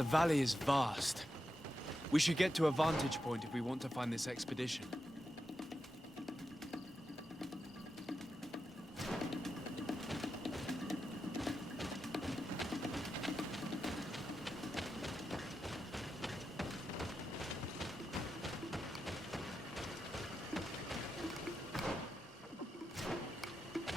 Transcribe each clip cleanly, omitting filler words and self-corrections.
The valley is vast. We should get to a vantage point if we want to find this expedition.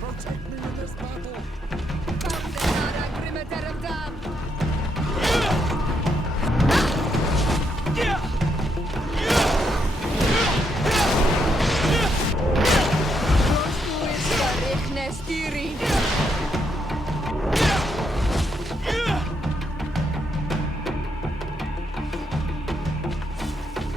Protect me in this battle!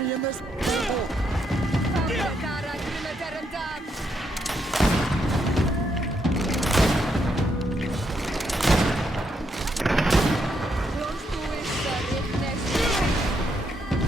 me in this battle.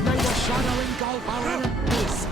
May the shadow engulf our enemies.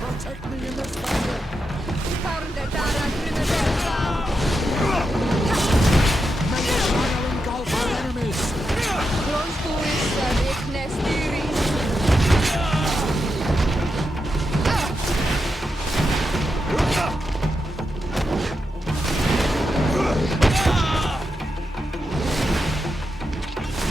Protect me in this battle. May the shadow engulf our enemies.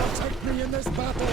Protect me in this battle.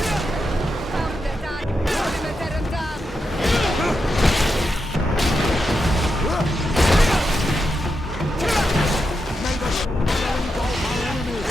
May the shadow engulf our enemies.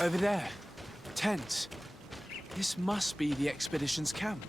Over there. Tents. This must be the expedition's camp.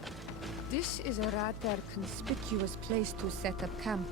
This is a rather conspicuous place to set up camp.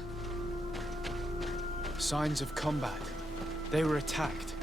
Signs of combat. They were attacked.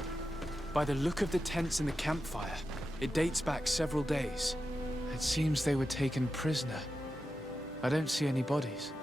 By the look of the tents and the campfire, it dates back several days. It seems they were taken prisoner. I don't see any bodies.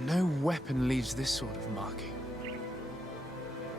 No weapon leaves this sort of marking.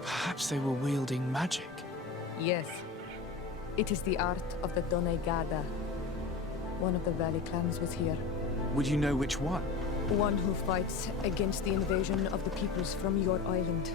Perhaps they were wielding magic. Yes. It is the art of the Donegada. One of the Valley clans was here. Would you know which one? One who fights against the invasion of the peoples from your island.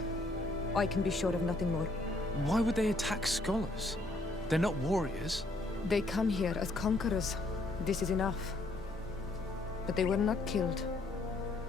I can be sure of nothing more. Why would they attack scholars? They're not warriors. They come here as conquerors. This is enough. But they were not killed.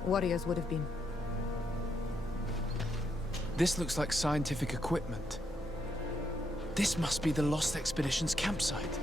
Warriors would have been. This looks like scientific equipment. This must be the Lost Expedition's campsite.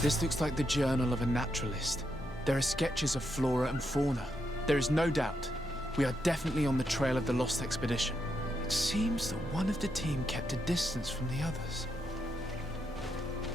This looks like the journal of a naturalist. There are sketches of flora and fauna. There is no doubt. We are definitely on the trail of the Lost Expedition. It seems that one of the team kept a distance from the others.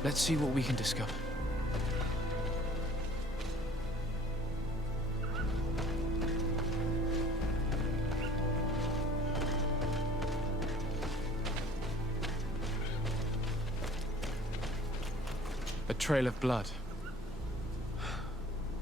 Let's see what we can discover. A trail of blood.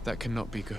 That cannot be good.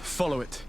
Follow it.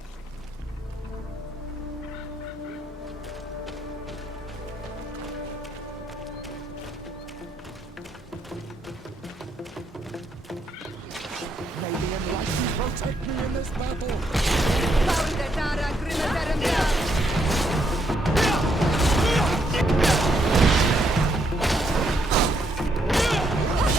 May the enlightened protect me in this battle.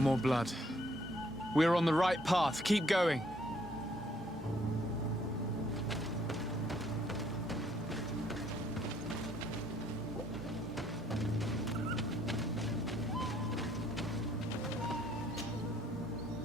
More blood. We're on the right path. Keep going.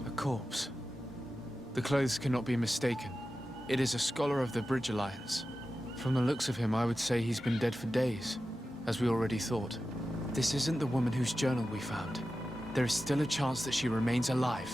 A corpse. The clothes cannot be mistaken. It is a scholar of the Bridge Alliance. From the looks of him, I would say he's been dead for days, as we already thought. This isn't the woman whose journal we found. There is still a chance that she remains alive.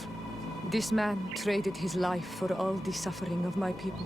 This man traded his life for all the suffering of my people.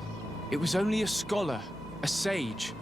It was only a scholar, a sage,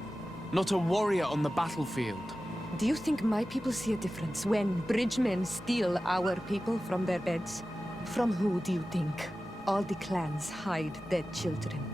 not a warrior on the battlefield. Do you think my people see a difference when bridgemen steal our people from their beds? From who do you think all the clans hide their children?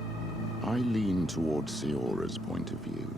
I lean towards Siora's point of view.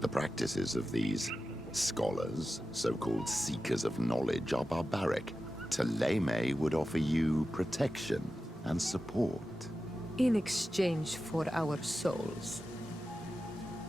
The practices of these scholars, so-called seekers of knowledge, are barbaric. Taleme would offer you protection and support. In exchange for our souls.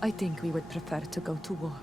I think we would prefer to go to war.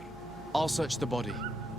I'll search the body.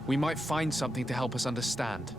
We might find something to help us understand.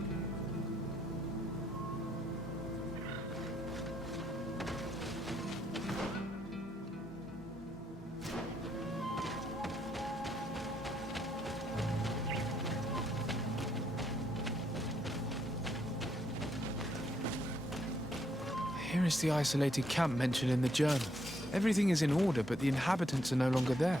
Here is the isolated camp mentioned in the journal. Everything is in order, but the inhabitants are no longer there.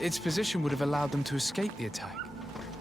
Its position would have allowed them to escape the attack.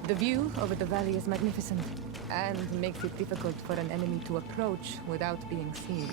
The view over the valley is magnificent, and makes it difficult for an enemy to approach without being seen.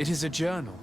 It is a journal.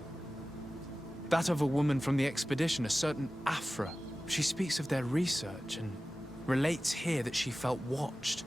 That of a woman from the expedition, a certain Afra. She speaks of their research and relates here that she felt watched.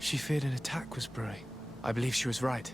She feared an attack was brewing. I believe she was right.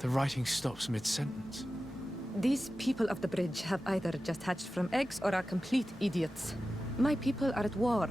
The writing stops mid-sentence. These people of the bridge have either just hatched from eggs or are complete idiots. My people are at war.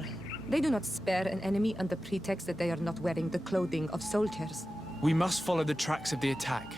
They do not spare an enemy under pretext that they are not wearing the clothing of soldiers. We must follow the tracks of the attack.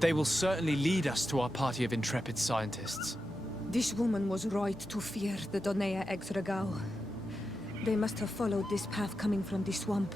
They will certainly lead us to our party of intrepid scientists. This woman was right to fear the Donea Exregao. They must have followed this path coming from the swamp.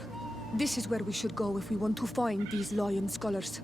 This is where we should go if we want to find these lion scholars.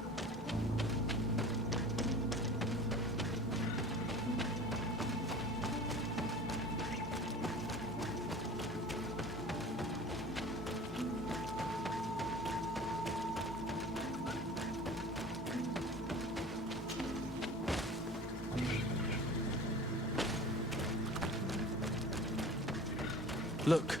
Look,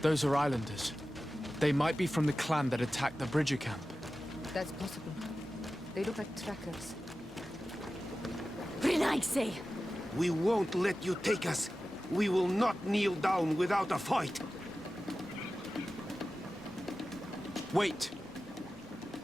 those are islanders. They might be from the clan that attacked the Bridger camp. That's possible. They look like trackers. Renaise! We won't let you take us. We will not kneel down without a fight. Wait!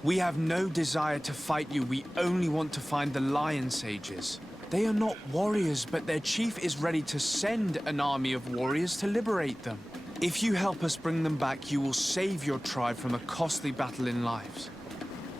We have no desire to fight you. We only want to find the Lion Sages. They are not warriors, but their chief is ready to send an army of warriors to liberate them. If you help us bring them back, you will save your tribe from a costly battle in lives.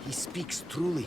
He speaks truly.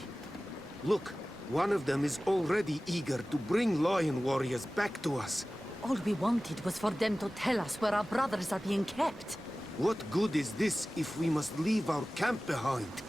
Look, one of them is already eager to bring lion warriors back to us. All we wanted was for them to tell us where our brothers are being kept. What good is this if we must leave our camp behind?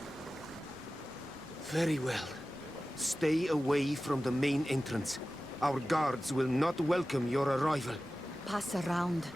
Very well. Stay away from the main entrance. Our guards will not welcome your arrival. Pass around.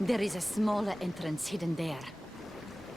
There is a smaller entrance hidden there.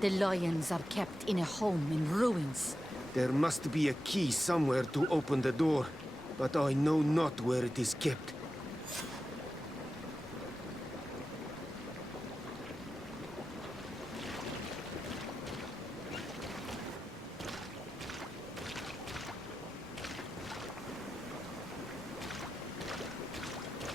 The lions are kept in a home in ruins. There must be a key somewhere to open the door, but I know not where it is kept.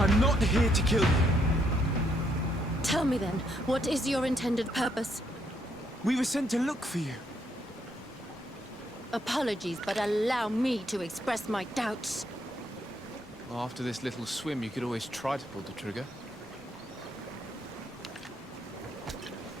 I'm not here to kill you. Tell me then, what is your intended purpose? We were sent to look for you. Apologies, but allow me to express my doubts. Well, after this little swim, you could always try to pull the trigger.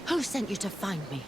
Who sent you to find me?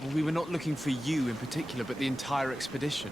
Well, we were not looking for you in particular, but the entire expedition.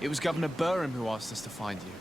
It was Governor Burham who asked us to find you.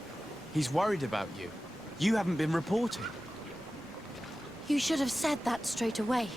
He's worried about you. You haven't been reporting. You should have said that straight away.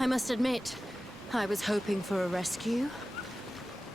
I must admit, I was hoping for a rescue.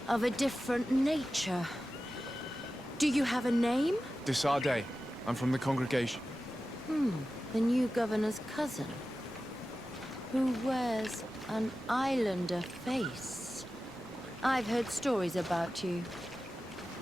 Of a different nature. Do you have a name? Desarde. I'm from the congregation. The new governor's cousin. Who wears an islander face. I've heard stories about you.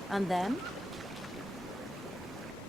And them?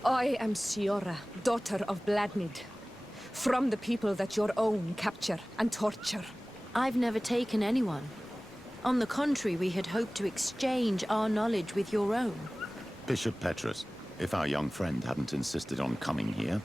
I am Siora, daughter of Bladnid. From the people that your own capture and torture. I've never taken anyone. On the contrary, we had hoped to exchange our knowledge with your own. Bishop Petrus, if our young friend hadn't insisted on coming here,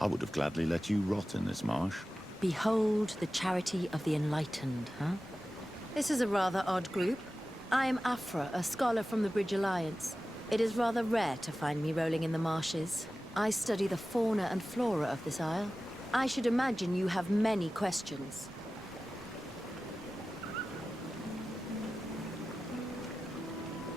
I would have gladly let you rot in this marsh. Behold the charity of the enlightened, huh? This is a rather odd group. I am Afra, a scholar from the Bridge Alliance. It is rather rare to find me rolling in the marshes. I study the fauna and flora of this isle. I should imagine you have many questions.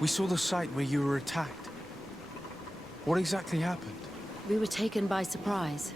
We saw the site where you were attacked. What exactly happened? We were taken by surprise.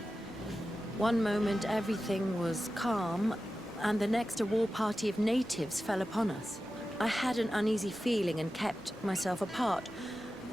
One moment everything was calm, and the next a war party of natives fell upon us. I had an uneasy feeling and kept myself apart,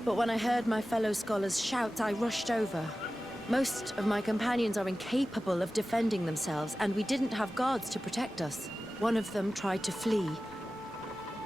but when I heard my fellow scholars shout, I rushed over. Most of my companions are incapable of defending themselves, and we didn't have guards to protect us. One of them tried to flee,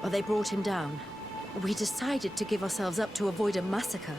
but they brought him down. We decided to give ourselves up to avoid a massacre.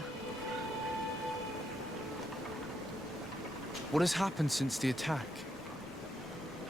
What has happened since the attack?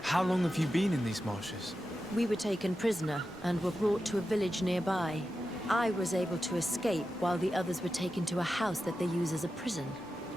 How long have you been in these marshes? We were taken prisoner and were brought to a village nearby. I was able to escape while the others were taken to a house that they use as a prison.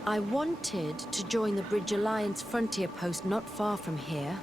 I wanted to join the Bridge Alliance frontier post not far from here,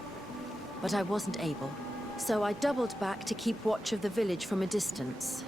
but I wasn't able. So I doubled back to keep watch of the village from a distance.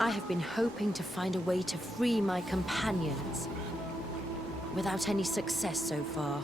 I have been hoping to find a way to free my companions, without any success so far.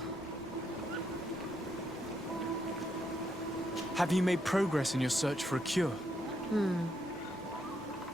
Have you made progress in your search for a cure?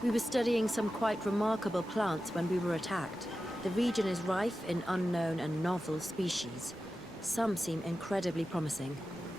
We were studying some quite remarkable plants when we were attacked. The region is rife in unknown and novel species. Some seem incredibly promising.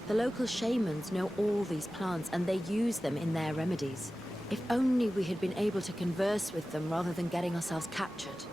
The local shamans know all these plants and they use them in their remedies. If only we had been able to converse with them rather than getting ourselves captured.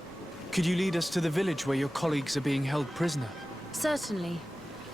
Could you lead us to the village where your colleagues are being held prisoner? Certainly.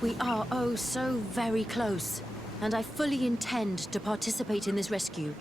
We are oh so very close. And I fully intend to participate in this rescue.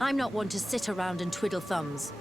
I'm not one to sit around and twiddle thumbs.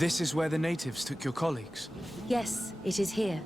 This is where the natives took your colleagues. Yes, it is here.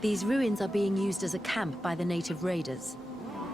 These ruins are being used as a camp by the native raiders.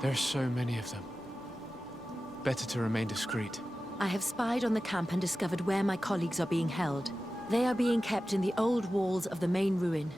There are so many of them. Better to remain discreet. I have spied on the camp and discovered where my colleagues are being held. They are being kept in the old walls of the main ruin.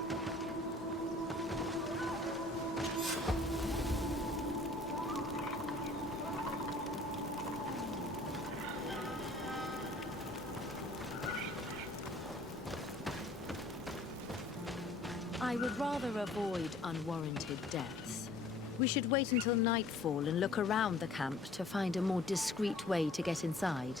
I would rather avoid unwarranted deaths. We should wait until nightfall and look around the camp to find a more discreet way to get inside.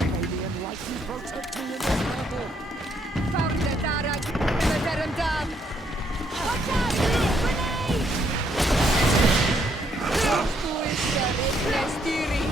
May the enlightened protect me in this battle. Found the Darag, Rimaterum Dam! Watch out! Grenade! Fuisca replestiri!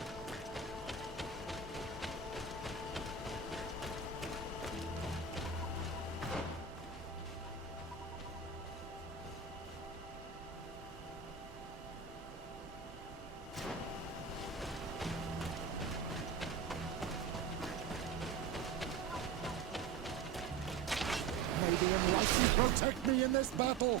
May the enlightened protect me in this battle.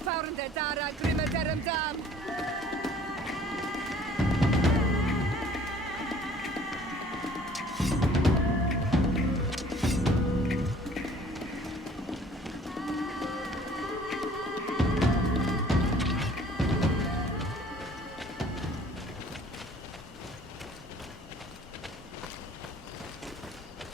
Found the Darag, Rimaterum Dam!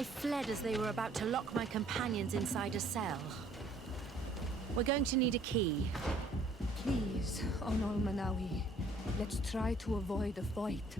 I fled as they were about to lock my companions inside a cell. We're going to need a key. Please, Onol Manawi, let's try to avoid a fight.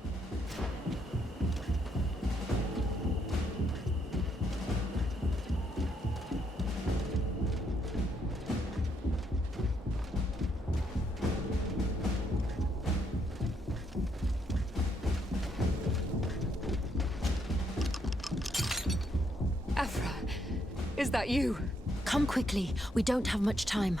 Is that you? Come quickly. We don't have much time.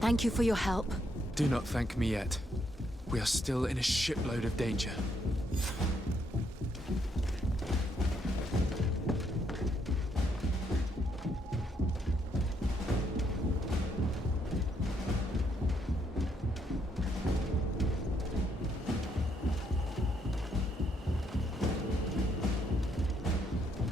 Thank you for your help. Do not thank me yet. We are still in a shipload of danger.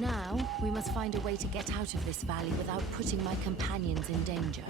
Now, we must find a way to get out of this valley without putting my companions in danger.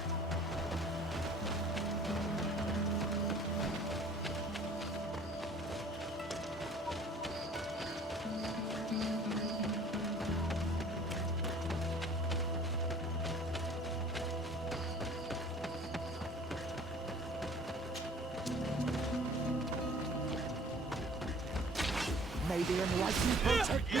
May the enlightened protect me.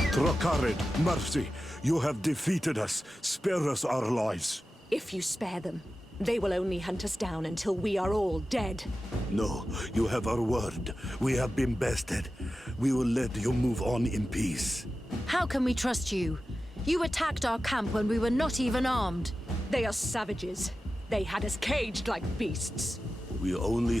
Trakarid, mercy, you have defeated us. Spare us our lives. If you spare them, they will only hunt us down until we are all dead. No, you have our word. We have been bested. We will let you move on in peace. How can we trust you? You attacked our camp when we were not even armed. They are savages. They had us caged like beasts. We only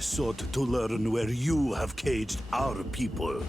sought to learn where you have caged our people.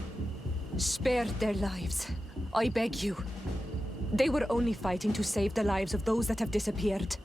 Spare their lives. I beg you. They were only fighting to save the lives of those that have disappeared.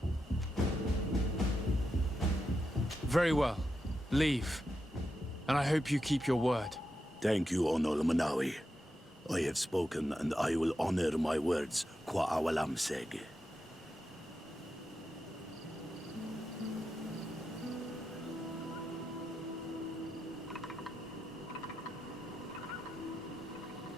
Very well. Leave. And I hope you keep your word. Thank you, Onol Manawi. I have spoken, and I will honor my words, Kwa awalam seg.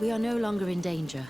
We are no longer in danger.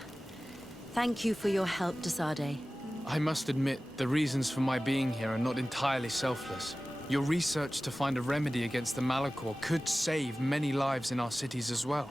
Thank you for your help, Desade. I must admit, the reasons for my being here are not entirely selfless. Your research to find a remedy against the Malachor could save many lives in our cities as well.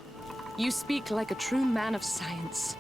You speak like a true man of science.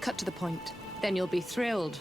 Cut to the point. Then you'll be thrilled.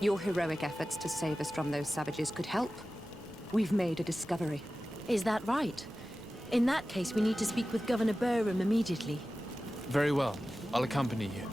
Your heroic efforts to save us from those savages could help. We've made a discovery. Is that right? In that case, we need to speak with Governor Burham immediately. Very well. I'll accompany you.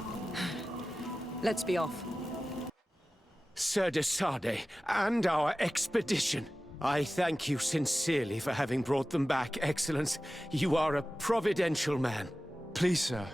Let's be off. Sir Desade, and our expedition. I thank you sincerely for having brought them back, Excellence. You are a providential man. Please, sir.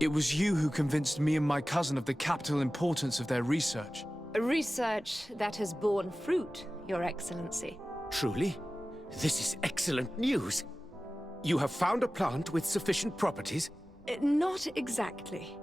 It was you who convinced me and my cousin of the capital importance of their research. A research that has borne fruit, Your Excellency. Truly? This is excellent news. You have found a plant with sufficient properties? Not exactly.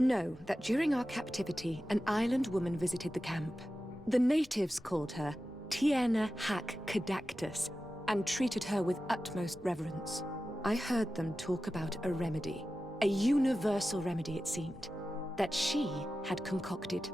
Know that during our captivity, an island woman visited the camp. The natives called her Tiena Hac Cadactus and treated her with utmost reverence. I heard them talk about a remedy, a universal remedy it seemed, that she had concocted.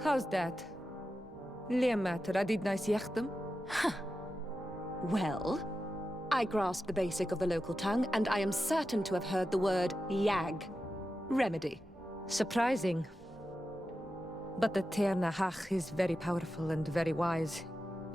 How's that? Well, I grasp the basic of the local tongue, and I am certain to have heard the word yag, remedy. Surprising. But the Terna Hach is very powerful and very wise.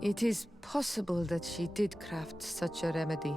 It is possible that she did craft such a remedy.